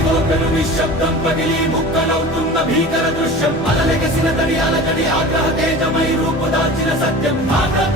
అదిగో పెను నిశ్శబ్దం పగిలి ముక్కలవుతున్న భీకర దృశ్యం అలలెగసిన తడి అలజడి ఆగ్రహ తేజమై రూపుదాల్చిన సత్యం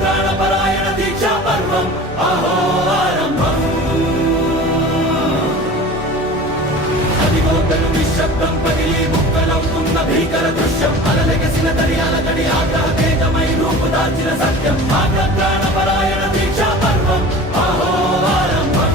ప్రాణపరాయణ దీక్షా పర్వం అహో ఆరంభం అదిగో పెను నిశ్శబ్దం పగిలి ముక్కలవుతున్న భీకర దృశ్యం అలలెగసిన తడి అలజడి ఆగ్రహ తేజమై రూపుదాల్చిన సత్యం ప్రాణపరాయణ దీక్షా పర్వం అహో ఆరంభం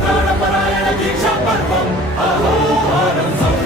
ప్రాణపరాయణ దీక్షా పర్వం అహో ఆరంభం